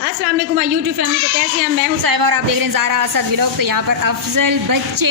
अस्सलाम वालेकुम my YouTube family. तो कैसे हैं? मैं हूं साहिबा और आप देख रहे हैं ज़ारा असद व्लॉग। तो यहाँ पर अफजल बच्चे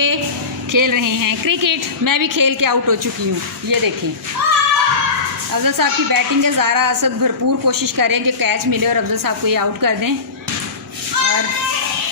खेल रहे हैं क्रिकेट। मैं भी खेल के आउट हो चुकी हूँ। ये देखें अफजल साहब की बैटिंग है। ज़ारा असद भरपूर कोशिश कर रहे हैं कि कैच मिले और अफजल साहब को ये आउट कर दें।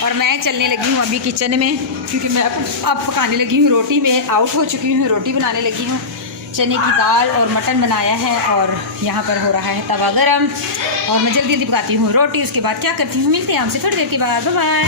और मैं चलने लगी हूँ अभी किचन में, क्योंकि मैं अब पकाने लगी हूँ रोटी। में आउट हो चुकी हूँ, रोटी बनाने लगी हूँ। चने की दाल और मटन बनाया है और यहाँ पर हो रहा है तवा गरम और मैं जल्दी जल्दी पकाती हूँ रोटी। उसके बाद क्या करती हूँ, मिलते हैं आपसे थोड़ी देर के बाद। Bye bye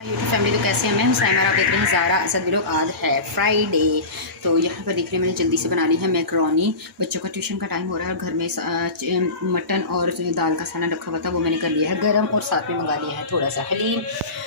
YouTube family. तो कैसे हैं? मैं हूं साइमा, आप देख रहे हैं ज़ारा असद व्लॉग। आज है फ्राइडे। तो यहाँ पर देख रहे हैं मैंने जल्दी से बना ली है मैकरोनी। बच्चों का ट्यूशन का टाइम हो रहा है और घर में मटन और दाल का खाना रखा हुआ था, वो मैंने कर लिया है गर्म। और साथ में मंगा लिया है थोड़ा सा हलीम।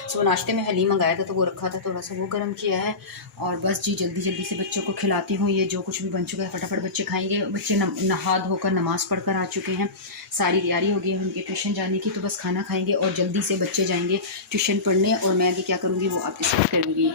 सो नाश्ते में हलीम मंगाया था तो वो रखा था, थोड़ा सा वो गर्म किया है। और बस जी जल्दी जल्दी से बच्चों को खिलाती हूँ। ये जो कुछ भी बन चुका है फटाफट बच्चे खाएंगे। बच्चे नहा धोकर नमाज़ पढ़ कर आ चुके हैं। सारी तैयारी हो गई है उनके ट्यूशन जाने की। तो बस खाना खाएंगे और जल्दी से बच्चे जाएंगे ट्यूशन पढ़ने। और मैं अभी क्या करूँगी वो आपके साथ करूँगी।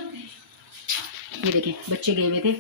ये देखें बच्चे गए हुए थे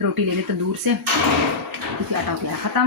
रोटी लेने तंदूर से, क्योंकि आटा हो गया ख़त्म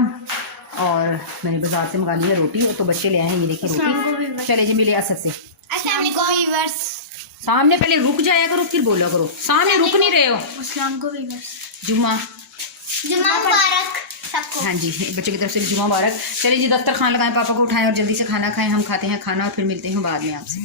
और मैंने बाज़ार से मंगा लिया रोटी। तो बच्चे ले आए हैं। ये देखिए रोटी। चले जी मिले असद से। सामने पहले रुक जाया करो फिर बोला करो। सामने रुक नहीं रहे हो। जुम्मा मुबारक सबको। हाँ जी, बच्चों की तरफ से जुम्मा मुबारक। चलिए जी दफ्तर खाना लगाएं, पापा को उठाएं और जल्दी से खाना खाएं। हम खाते हैं खाना और फिर मिलते हैं बाद में आपसे।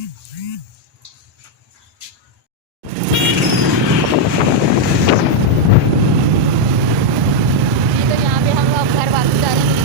तो यहाँ पे हम लोग घर वापस जा रहे हैं।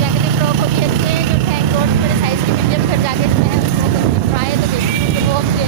जैकेट फ्रॉक को भी अच्छे जो थैंक गॉड मेरे साइज़ की मिल जाए। घर जाके मैं उसको ट्राई तो देखती हूँ कि वो मुझे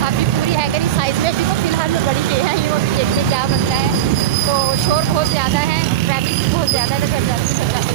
काफ़ी पूरी है कि नहीं साइज़ में। अभी वो फिलहाल में बड़ी है ये, वो भी देखते क्या बनता है। तो शोर बहुत ज़्यादा है, ट्रैफिक भी बहुत ज़्यादा है। तो घर जाके घर जाके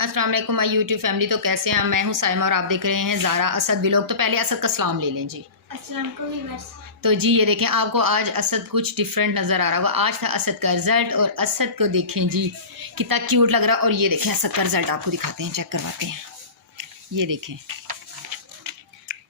अस्सलाम वालेकुम माय यूट्यूब फैमिली। तो कैसे हैं? मैं हूं साइमा और आप देख रहे हैं ज़ारा असद व्लॉग। तो पहले असद का सलाम ले लें जी। तो जी ये देखें आपको आज असद कुछ डिफरेंट नज़र आ रहा होगा। आज था असद का रिज़ल्ट और असद को देखें जी कितना क्यूट लग रहा है। और ये देखें असद का रिज़ल्ट आपको दिखाते हैं, चेक करवाते हैं। ये देखें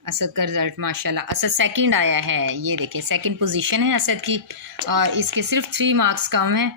असद का रिज़ल्ट माशाल्लाह। असद सेकंड आया है। ये देखें सेकंड पोजीशन है असद की और इसके सिर्फ 3 मार्क्स कम हैं।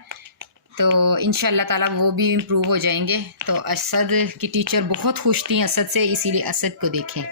तो इंशाल्लाह ताला वो भी इम्प्रूव हो जाएंगे। तो असद की टीचर बहुत खुश थी असद से, इसीलिए असद को देखें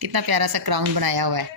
कितना प्यारा सा क्राउन बनाया हुआ है।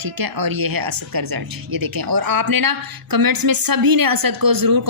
ठीक है, और ये है असद का रिज़ल्ट। ये देखें और आपने ना कमेंट्स में सभी ने असद को ज़रूर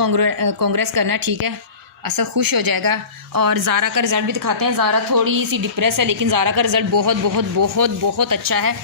कांग्रेस करना। ठीक है, असद खुश हो जाएगा। और ज़ारा का रिज़ल्ट भी दिखाते हैं। ज़ारा थोड़ी सी डिप्रेस है लेकिन ज़ारा का रिज़ल्ट बहुत बहुत बहुत बहुत अच्छा है।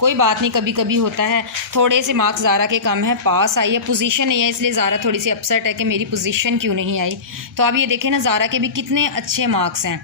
कोई बात नहीं, कभी कभी होता है। थोड़े से मार्क्स ज़ारा के कम है, पास आई है, पोजीशन नहीं है, इसलिए ज़ारा थोड़ी सी अपसेट है कि मेरी पोजीशन क्यों नहीं आई। तो अब ये देखें ना ज़ारा के भी कितने अच्छे मार्क्स हैं।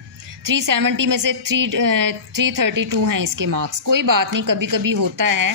370 में से 332 हैं इसके मार्क्स। कोई बात नहीं, कभी कभी होता है।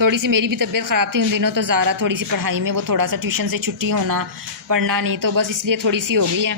थोड़ी सी मेरी भी तबीयत ख़राब थी उन दिनों, तो ज़ारा थोड़ी सी पढ़ाई में वो थोड़ा सा ट्यूशन से छुट्टी होना, पढ़ना नहीं, तो बस इसलिए थोड़ी सी हो गई है।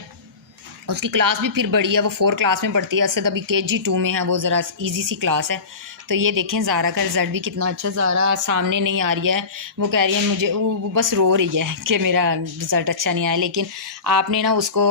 उसकी क्लास भी फिर बड़ी है, वो 4 क्लास में पढ़ती है। असद अभी KG 2 में है, वो ज़रा इजी सी क्लास है। तो ये देखें ज़ारा का रिज़ल्ट भी कितना अच्छा। ज़ारा सामने नहीं आ रही है, वो कह रही है मुझे, वो बस रो रही है कि मेरा रिज़ल्ट अच्छा नहीं आया। लेकिन आपने ना उसको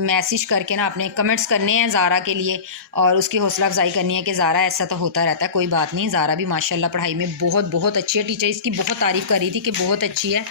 मैसेज करके ना अपने कमेंट्स करने हैं ज़ारा के लिए और उसकी हौसला अफजाई करनी है कि ज़ारा ऐसा तो होता रहता है, कोई बात नहीं। ज़ारा भी माशाल्लाह पढ़ाई में बहुत बहुत अच्छी है। टीचर इसकी बहुत तारीफ़ कर रही थी कि बहुत अच्छी है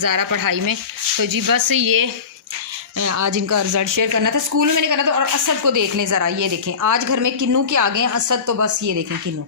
ज़ारा पढ़ाई में। तो जी बस ये आज इनका रिज़ल्ट शेयर करना था, स्कूल में मैंने करना था। और असद को देख लें ज़रा, ये देखें आज घर में किन्नू के आ गए हैं असद। तो बस ये देखें किन्नू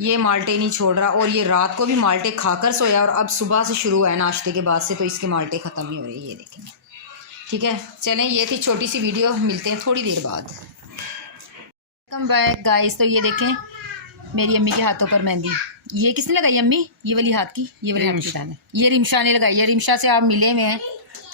ये माल्टे नहीं छोड़ रहा और ये रात को भी माल्टे खाकर सोया और अब सुबह से शुरू है नाश्ते के बाद से, तो इसके माल्टे ख़त्म नहीं हो रहे। ये देखें, ठीक है। चलें ये थी छोटी सी वीडियो, मिलते हैं थोड़ी देर बाद। Welcome back guys. तो ये देखें मेरी अम्मी के हाथों पर मेहंदी। ये किसने लगाई अम्मी? ये वाली हाथ की, ये वाली रिमशा ने, ये रिमशा ने लगाई है। रिमशा से आप मिले हुए हैं,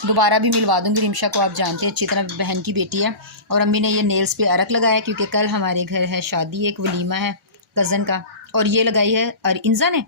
दोबारा भी मिलवा दूंगी। रिमशा को आप जानते हैं अच्छी तरह, बहन की बेटी है। और अम्मी ने ये नेल्स पे अरक लगाया क्योंकि कल हमारे घर है शादी, एक वलीमा है कज़न का। और ये लगाई है और इंजा ने,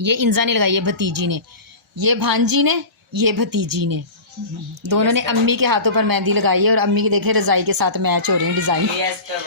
ये इंजा ने लगाई है, भतीजी ने, ये भांजी ने, ये भतीजी ने, दोनों ने अम्मी के हाथों पर मेहंदी लगाई है। और अम्मी की देखें रज़ाई के साथ मैच हो रही है डिज़ाइन।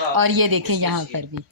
और ये देखें यहाँ पर भी।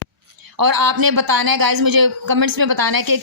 और आपने बताना है गाइस, मुझे कमेंट्स में बताना है कि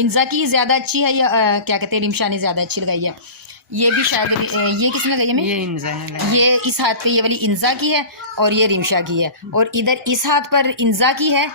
इंजा की ज़्यादा अच्छी है या क्या कहते हैं रिमशा ने ज़्यादा अच्छी लगाई है। ये भी शायद ये किसने लगाई है? ये इंजा ने, ये इस हाथ पे ये वाली इंजा की है और ये रिमशा की है। और इधर इस हाथ पर इंजा की है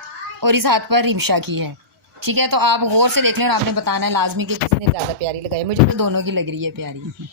और इस हाथ पर रिमशा की है। ठीक है, तो आप गौर से देख लें और आपने बताना है लाजमी कि किसने ज़्यादा प्यारी लगाई। मुझे तो दोनों की लग रही है प्यारी।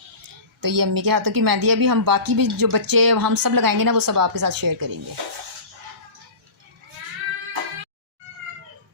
तो ये अम्मी के हाथों की मेहंदी है। अभी हम बाकी भी जो बच्चे हम सब लगाएंगे ना, वो सब आपके साथ शेयर करेंगे।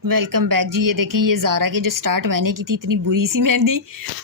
वेलकम बैक जी। ये देखें, ये ज़ारा के जो स्टार्ट मैंने की थी इतनी बुरी सी मेहंदी,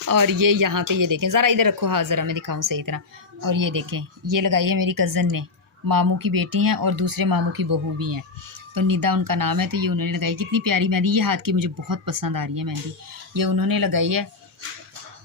और ये यहाँ पे ये देखें, ज़रा इधर रखो, हाँ ज़रा मैं दिखाऊँ सही तरह। और ये देखें, ये लगाई है मेरी कज़न ने, मामू की बेटी हैं और दूसरे मामू की बहू भी हैं, तो निदा उनका नाम है। तो ये उन्होंने लगाई, कितनी प्यारी मेहंदी। ये हाथ की मुझे बहुत पसंद आ रही है मेहंदी, ये उन्होंने लगाई है।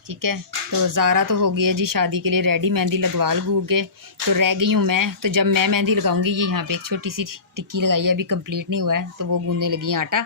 ठीक है, तो ज़ारा तो हो गई है जी शादी के लिए रेडी, मेहंदी लगवा गए, तो रह गई हूँ मैं। तो जब मैं मेहंदी लगाऊंगी, ये यहाँ पे एक छोटी सी टिक्की लगाई है, अभी कंप्लीट नहीं हुआ है, तो वो गूंदने लगी है आटा।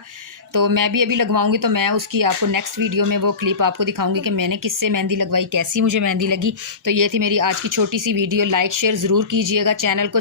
तो मैं भी अभी लगवाऊंगी, तो मैं उसकी आपको नेक्स्ट वीडियो में वो क्लिप आपको दिखाऊंगी कि मैंने किससे मेहंदी लगवाई, कैसी मुझे मेहंदी लगी। तो ये थी मेरी आज की छोटी सी वीडियो। लाइक शेयर ज़रूर कीजिएगा, चैनल को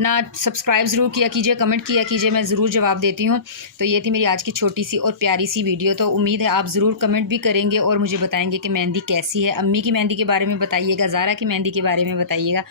ना सब्सक्राइब ज़रूर किया कीजिए, कमेंट किया कीजिए, मैं ज़रूर जवाब देती हूँ। तो ये थी मेरी आज की छोटी सी और प्यारी सी वीडियो। तो उम्मीद है आप ज़रूर कमेंट भी करेंगे और मुझे बताएंगे कि मेहंदी कैसी है। अम्मी की मेहंदी के बारे में बताइएगा, ज़ारा की मेहंदी के बारे में बताइएगा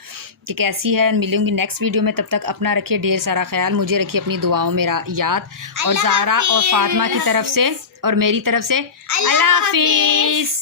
कि कैसी है। मिलूंगी नेक्स्ट वीडियो में, तब तक अपना रखिए ढेर सारा ख्याल, मुझे रखिए अपनी दुआओं में याद। और ज़ारा और फातिमा की तरफ से और मेरी तरफ से अल्लाह हाफिज़।